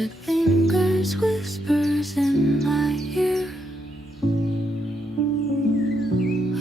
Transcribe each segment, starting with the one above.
magic fingers, whispers in my ear,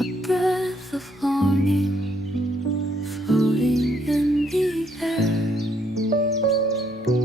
a breath of longing floating in the air,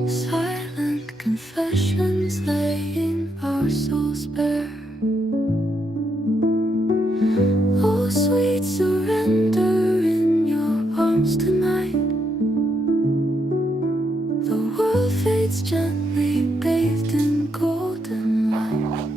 silent confessions laying our souls bare. Oh, sweet surrender in your arms tonight. The world fades gently, bathed in golden light.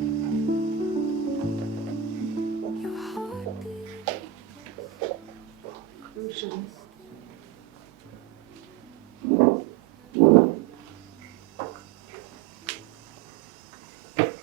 Your heartbeat.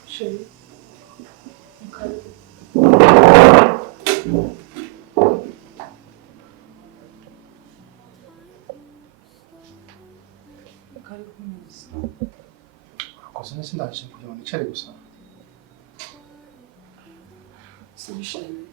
Chérie. Cosa ne senti? Vogliamo iniziare questo? Sì, chérie.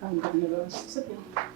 Allora, sappiamo.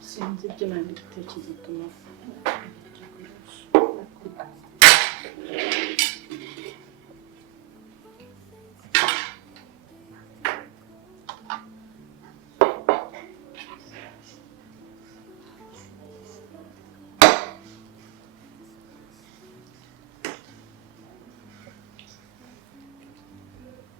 Sinzi ibyo nari gutekereza utuma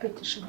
petition.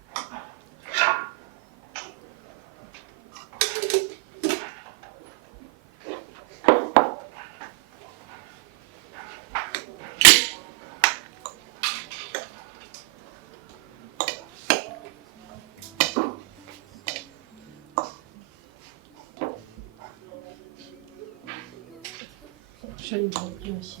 Chérie, biraryoshye.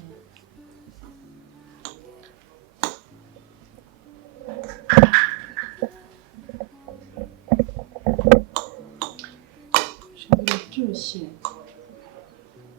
Chérie, biraryoshye.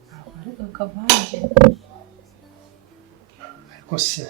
Ntabwo ari akavange. Ariko se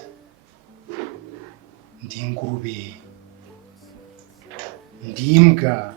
ndi ingurube, ndi imbwa,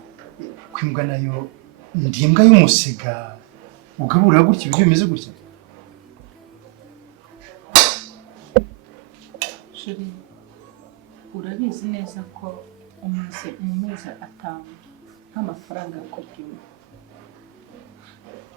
ko imbwa nayo ndi imbwa y'umusiga ugaburira gutya ibiryo bimeze gutya. Chérie, urabizi neza ko umaze mu mezi 5 nta mafaranga yo kurya.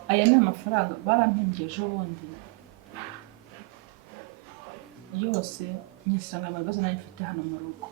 Aya ni amafaranga barampembye ejo bundi yose nyisanga amabazo nayo mfite hano mu rugo,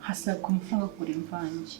hasabwa amafaranga yo kugura imvange.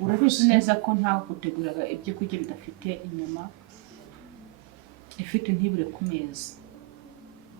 Urabizi neza ko ntawe guteguraga ibyo kurya bidafite inyama, ifite ntibure ku meza.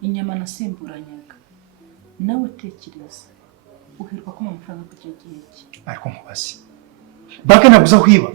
Inyama nasimburanyaga, nawe utekereza uhirwa ko amafaranga kujya gihe ki. Ariko nkubaze bake naguza kwiba,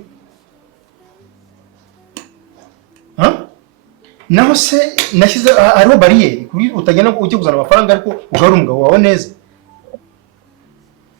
naho se nashyize ariho bariyeri kuri utagenda ujye kuzana amafaranga ariko ugarura umugabo wawe neza.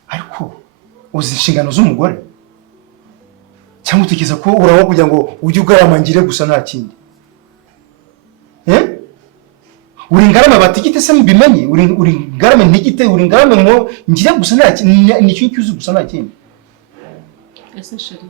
Ariko uzi inshingano z'umugore cyangwa utekereza ko uraho kugira ngo ujye ugaramangire gusa nta kindi? Uri ngarame batigite se mubimenye, uri ngarame ntigite, uri ngarame ngo ngira gusa nta nicyo cyuzi gusa nta kindi. Ese chérie,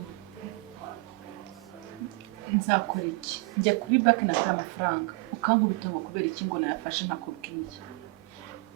nzakora iki? Njya kuri banki nakora amafaranga ukankubita ngo kubera iki ngo nayafashe ntakubwiye.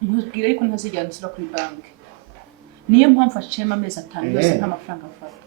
Nkubwire ariko ntazijyana nsura kuri banki. Niyo mpamvu aciyemo amezi 5 yose nta mafaranga afata.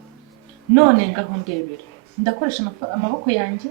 None ngaho ndebera, ndakoresha amaboko yanjye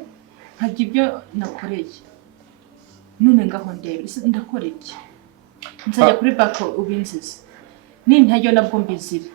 nkajya ibyo nakoreye. None ngaho ndebera, ndakora iki? Nzajya kuri banki ubinzize. Nintajyo nabwo mbizire.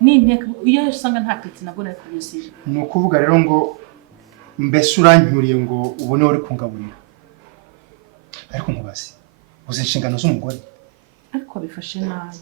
Ninteka iyo usanga nta kiti nabwo nari kubizire. Ni ukuvuga rero ngo mbese uranyuriye ngo ubone uri kungaburira. Ariko nkubaze uzi inshingano z'umugore. ariko wabifashe nabi.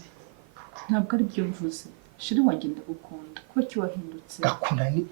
Ntabwo ari byo mvuze. Sheri wanjye ndagukunda. Kuko cyo wahindutse. Gakunda ni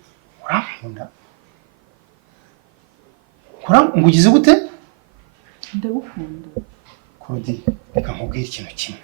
urankunda? Ngugize gute? Ndagukunda. Kodi, reka nkubwire ikintu kimwe.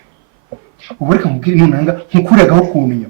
Ubu reka nkubwire nunanga nkukuragaho kunyo.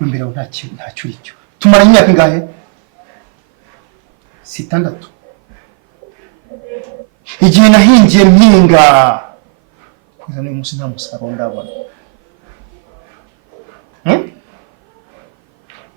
Imbere aho ntacyo uricyo. Tumara imyaka ingahe? 6. Igihe nahingiye mpinga. Kugeza n'uyu munsi nta musaruro ndabona.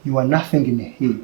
You are nothing in here.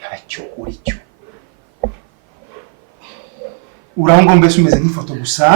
Ntacyo uricyo. Uraho mbese umeze nk'ifoto gusa.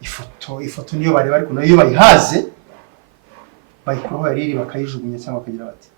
Ifoto niyo bari ariko nayo bayihaze. Bayikuraho yariri bakayijugunya cyangwa bakagira bati.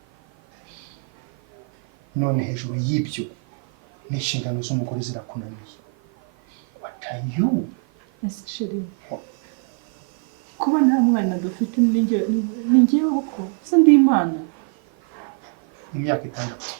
None hejuru y'ibyo n'inshingano z'umugore zirakunaniye. What are you? Ese Sheri. Kuba nta mwana dufite ningewe uko se ndi Imana. Imyaka 6.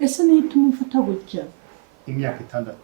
Ese niyo ituma umfata gutya? Imyaka 6.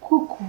Kuko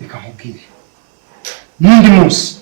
reka nkubwire. N'undi munsi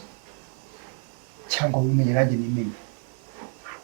cyangwa wimenye nanjye nimenye.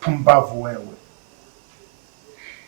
Pumbavu wewe.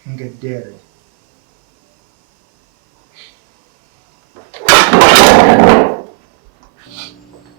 Ngedere.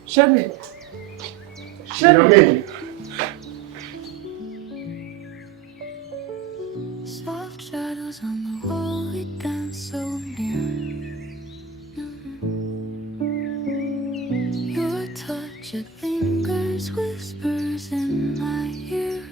Sheri. Soft shadows on the wall, we dance so near. Your touch, it lingers, whispers in my ear.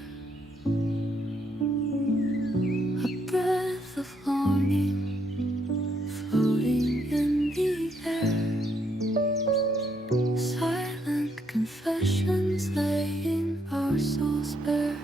A breath of longing, floating in the air. Silent confessions laying our souls bare.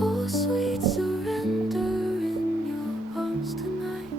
Oh, sweet surrender in your arms tonight.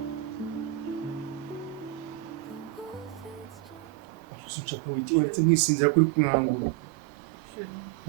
Ushaka wiki uretse nkisinzira kuri kumwangura.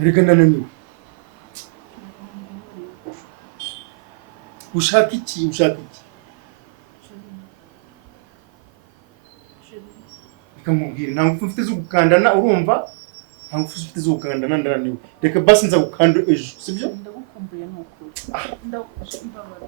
Ariko nananiwe. Ushaka iki? Reka mubwire nta ngufu mfite zo gukandana urumva? Nta ngufu mfite zo gukandana ndaraniwe. Reka basi nza gukanda ejo, sibyo? Ndagukumbuye nuko. Ndagufasha imbabara.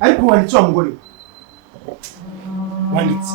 Ariko wanditse wa mugore. Wanditse.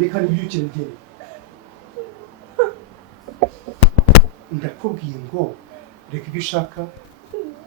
Reka nibyukire ngere. Ndakubwiye ngo reka ibyo ushaka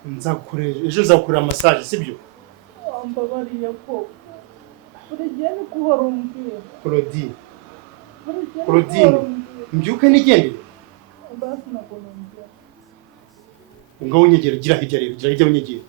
nzagukorera ejo nzagukorera massage sibyo? Wambabariye ko. Urugendo kuhora umbwira. Claudine. Mbyuke nigendere. Basi nabona mbya. Ngo unyegera gira hirya rero, gira hirya unyegera.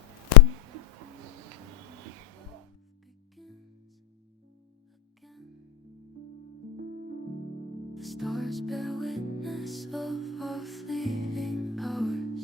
The stars bear witness of our fleeting hours.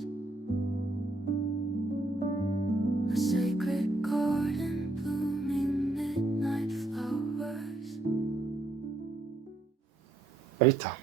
A sacred garden blooming midnight flowers. Rita.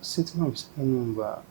Sinzi mpamvu numva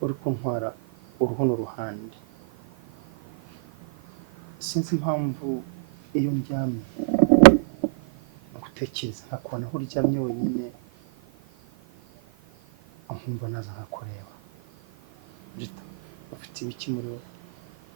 uri kuntwara uruhono ruhande. Sinzi impamvu iyo ndyamye gutekereza nkakubona aho uryamye wenyine nkumva naza nkakureba. Rita, ufite ibiki muri wowe?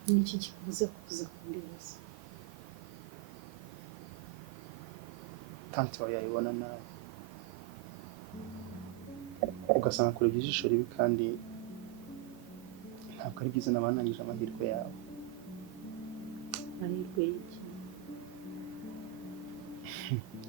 Niki kikubuza kuza kundibaza? Tante wawe yayibona nawe ugasanga kurebye ijisho ribi kandi ntabwo ari byiza nabanangije amahirwe yawe. Amahirwe y'iki?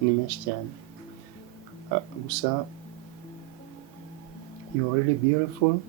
Ni menshi cyane. Gusa you are really beautiful.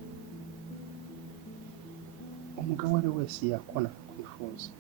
Umugabo ari wese yakona kwifuza.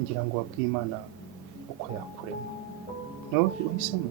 Ngira ngo wabwiye Imana yakurema nawe uhisemo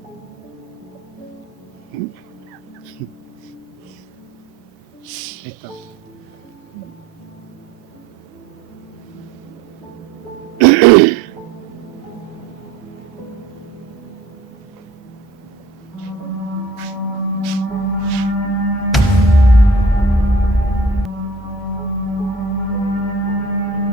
Rita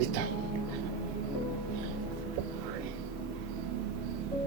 Rita,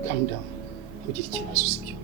calm down. Ntugire ikibazo sibyo?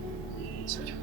Sibyo?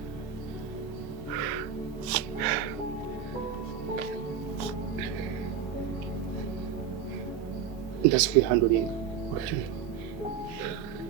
Ndazi kwihanduringa. Urabyumva?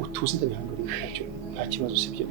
Utuze ndabihanduringa ntacyo nta kibazo sibyo?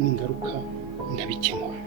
Ningaruka ndabikemura.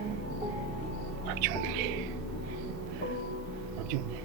Urabyumva? Urabyumva?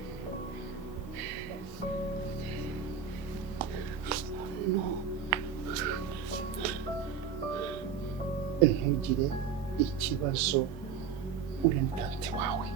No. Ntugire ikibazo uri mutante wawe.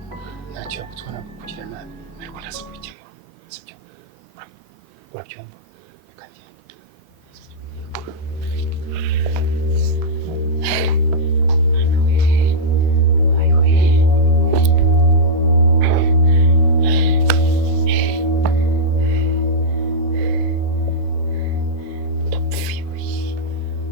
Ntacyo yagutwara kugira nabi. Ariko ndaza kubikemura. Sibyo? Urabyumva? Reka ngende.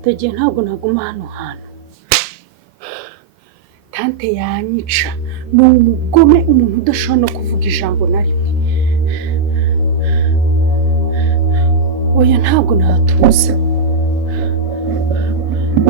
Ndagiye ntabwo naguma hano hantu. Tante yanyica ni umugome, umuntu udashobora no kuvuga ijambo na rimwe. Oya ntabwo natuza.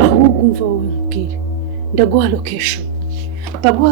Ahubwo umva wowe nkubwire. Ndaguha location. Ntabwo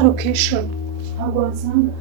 wansanga.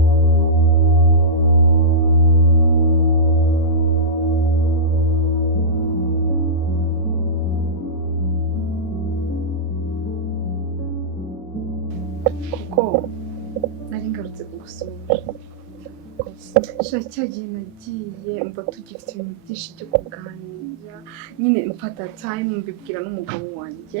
cyagiye nagiye mba tugifite ibintu byinshi byo kuganira nyine mfata time mbibwira n'umugabo wanjye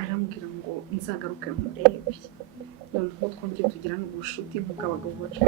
arambwira ngo nzagaruke murebe noneho twongeye tugira n'ubushuti nk'uko abagabo bacu.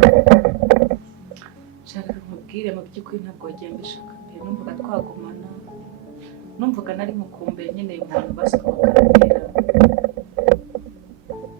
Nshaka nkubwire mu by'ukuri ntabwo wagiye mbishaka pe, numvaga twagumana, numvaga nari mukumbuye nyine umuntu basi tukaganira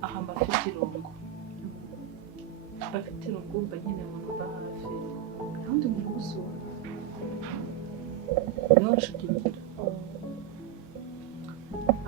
aha mbafite irungu mba nyine umuntu mba hafi kandi umuntu usura niyo nshuti ngira.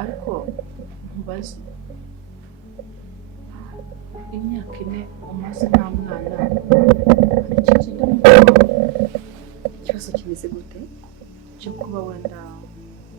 Ariko ntubaze imyaka ine umaze nta mwana, hari ikibazo ndamubona. Ikibazo kimeze gute? Cyo kuba wenda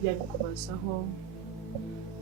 yabikubazaho,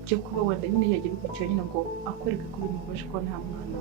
cyo kuba wenda nyine yagira icyo nyine ngo akwereke ko bimubaje ko nta mwana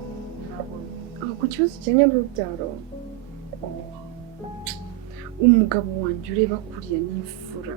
nabona. Ku kibazo kijyanye n'urubyaro, umugabo wanjye ureba kuriya n'imfura,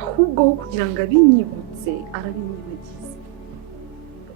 ahubwo aho kugira ngo abinyibutse arabinyibagiza.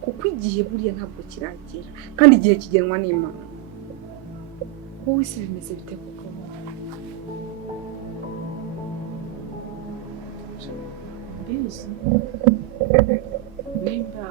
kuko igihe buriya ntabwo kiragera kandi igihe kigenwa n'Imana. Wowe se bimeze bite koko? Bizi nimba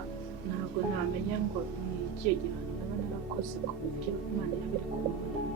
ntabwo namenya ngo ni ikihe gihano naba narakoze ku buryo Imana yaba iri kumubona.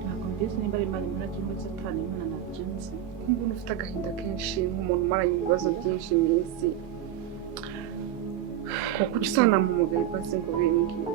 Ntabwo mbizi nimba ari Imana imana cyangwa Satani Imana ntabyo nzi. Mbona ufite agahinda kenshi nk'umuntu umaranye ibibazo byinshi iminsi. Kuko usana mu mubiri bazi ngo bimbwire.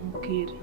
Mubwire.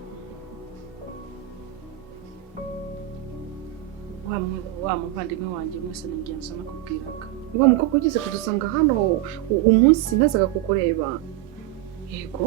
Wa muvandimwe wanjye mwese n'ingenzi nakubwiraga. Wa mukobwa ugeze kudusanga hano umunsi nazaga kukureba. Yego?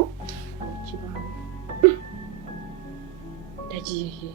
Ikibano. Yagiye he?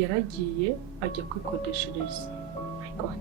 Yaragiye ajya kwikodeshereza. My God.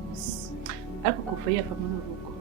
Ariko kuva yava muri urugo.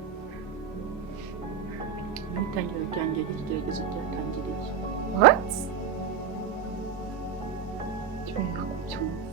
N'itangiro ryanjye ry'ikigeragezo ryatangiriye. What? Cyumva kubyumva.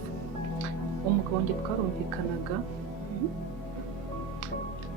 Umugabo wanjye twarumvikanaga.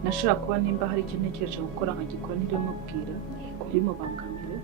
Nashobora kuba nimba hari ikintu ntekereje gukora nkagikora ntirimubwira, ntibimubangamire.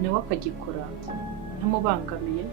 Nawe akagikora ntamubangamiye.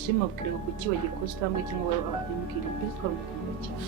Simubwire ngo kuki wagikoze cyangwa cyangwa abimbwira mbese twarumvikanaga cyane.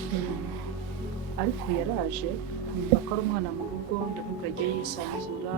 Ariko yaraje yumva ko ari umwana mu rugo, ndavuga ajya yisanzura,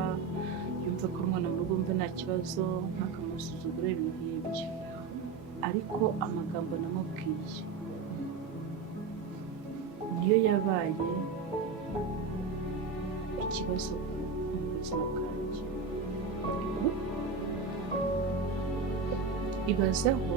yumva ko ari umwana mu rugo mve nta kibazo, ntakamusuzugure ibintu nk'ibyo. Ariko amagambo namubwiye niyo yabaye ikibazo mu buzima bwanjye. Ibazaho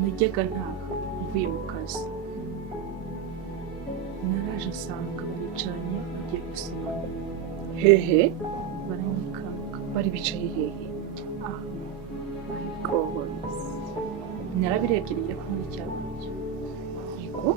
najyaga ntaha mvuye mu kazi, naraje asanga baricaranye bagiye gusomana. Hehe? Baranyikanga. Bari bicaye hehe? Ah, my God. narabirebye njya kumwe cyabyo. Yego?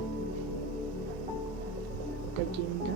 Ndagenda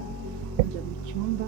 njya mu cyumba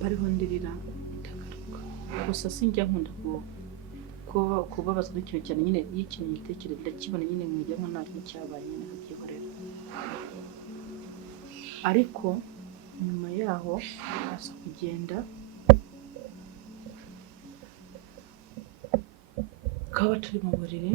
bariho ndirira ndagaruka. Gusa sinjya nkunda kubabaza n'ikintu cyane nyine y'ikintu gitekereza ndakibona nyine mwijyamo nta kintu cyabaye nyine nkabyihorera. Ariko nyuma yaho aza kugenda kaba turi mu buriri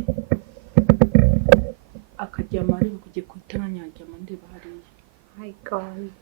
akaryama areba ku gikuta nanyaryama ndeba hariya. My God.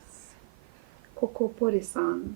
Koko pole sana.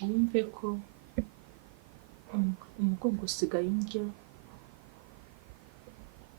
Wumve ko umugongo usigaye undya,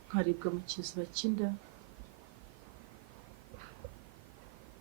nkaribwa mu kiziba cy'inda,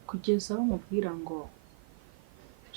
kugeza aho mubwira ngo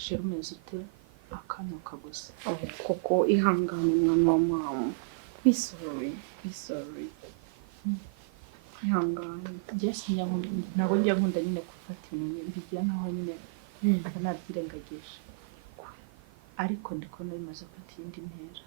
shira umeze ute akanuka gusa. Koko ihangane mwana wa mama. Be sorry. Ihangane. Ntabwo njya nkunda nyine gufata ibintu bigira nkaho nyine aba nabyirengagije. Ariko ndikubona bimaze gufata iyindi ntera.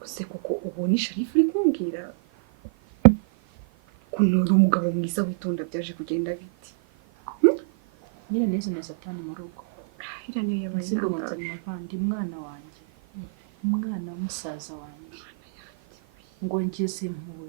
Gusa koko ubu ni Sharifu uri kumbwira ukuntu uri umugabo mwiza witonda byaje kugenda biti? Nyine neza neza atani mu rugo. Ira niyo yabaye intandaro. Muvandi umwana wanjye, umwana w'umusaza wanjye ngo ngeze impuhwe.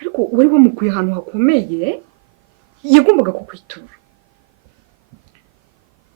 Ariko wari wamukuye ahantu hakomeye, yagombaga kukwitura.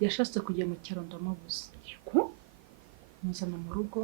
Yashatse kujya mu cyaro ndamubuza. Yego? Muzana mu rugo.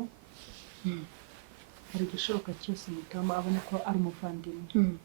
Hari igishoboka cyose mutama abona ko ari umuvandimwe.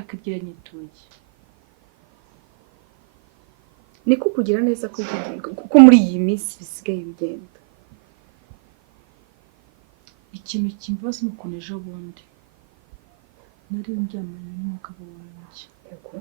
Akagira nyituye. Niko kugira neza kuko muri iyi minsi bisigaye bigenda. Ikintu kimbaza ni ukuntu ejo bundi nari ndyamanye n'umugabo wanjye. Yego?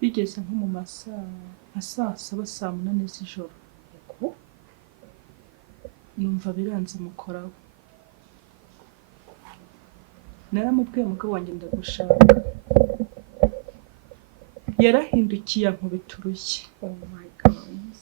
Bigeze nko mu saa 7 z'ijoro. Yego? Numva biranze mukoraho. Naramubwiye umugabo wanjye ndagushaka. Yarahindukiye ankubita urushyi. Oh my God.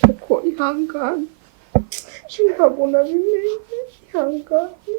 Kuko ihangane. Ntabona bimeze. Ihangane.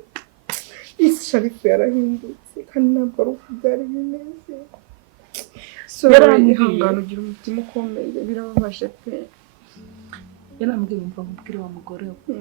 Isi Sharifu yarahindutse kandi ntabwo ari uko byari bimeze. Ihangane ugira umutima ukomeye, birababaje pe. yarambwiye umva mubwire wa mugore we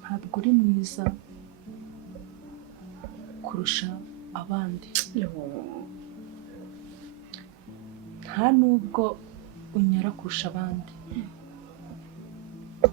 ntabwo uri mwiza kurusha abandi nta nubwo unyara kurusha abandi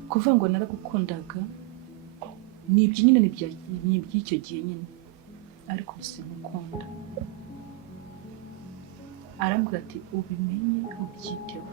kuvuga ngo naragukundaga ni ibyo nyine ni iby'icyo gihe nyine ariko simukunda arambwira ati ubimenye ubyiteho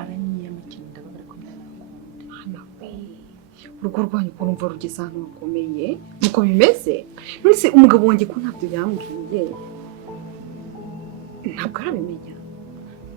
aranyiyama cyane ndababara ko ntarakunda urugo rwanyu ko rumva rugeze ahantu rukomeye nuko bimeze none umugabo wanjye ko ntabyo yambwiye ntabwo arabimenya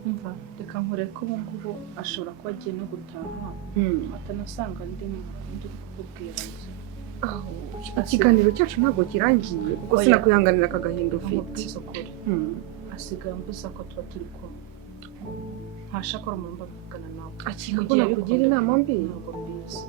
umva reka nkore ko ubu ngubu ashobora kuba agiye no gutaha atanasanga ndi kukubwira nzi ikiganiro cyacu ntabwo kirangiye kuko sinakwihanganira aka gahinda ufite asigaye mbuza ko tuba turi kumwe ntashaka ko murumva kuvugana nawe akikubona kugira inama mbi ntabwo mbizi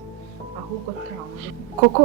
ahubwo atawe koko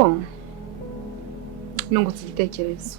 nungutse igitekerezo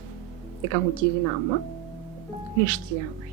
reka nkugire inama n'inshuti yawe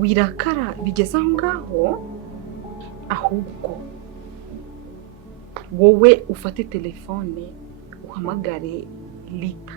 wirakara bigeze aho ngaho ahubwo wowe ufate telefone uhamagare Lita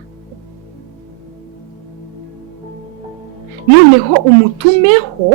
noneho umutumeho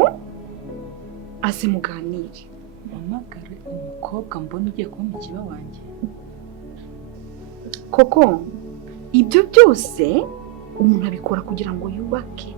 aze muganire uhamagare umukobwa mbona ugiye kuba mukiba wanjye koko ibyo byose umuntu abikora kugira ngo yubake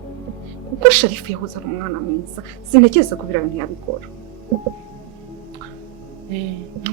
kuko Sharifu yahoze ari umwana mwiza sintekereza ko biriya ntiyabikora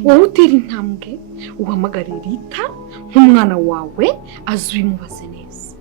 wowe utera intambwe uhamagare Lita nk'umwana wawe azubimubaze neza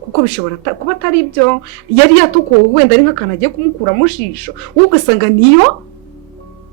kuko bishobora kuba atari ibyo yari yatukuwe wenda ari nk'akantu agiye kumukuramo ijisho wowe ugasanga niyo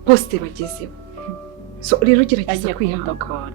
poste bagezeho so rero gerageza kwihangana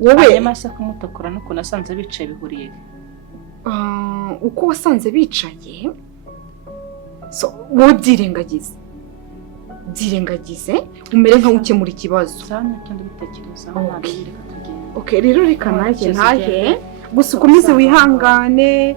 wowe yamasa kumutakura nuko nasanze bicaye bihuriye uko wasanze bicaye so wowe byirengagize umere nkaho ukemura ikibazo okay rero reka nanjye ntahe gusa ukomeze wihangane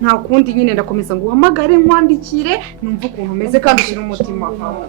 nta kundi nyine ndakomeza ngo uhamagare nkwandikire numva ukuntu umeze kandi ushyire umutima hamwe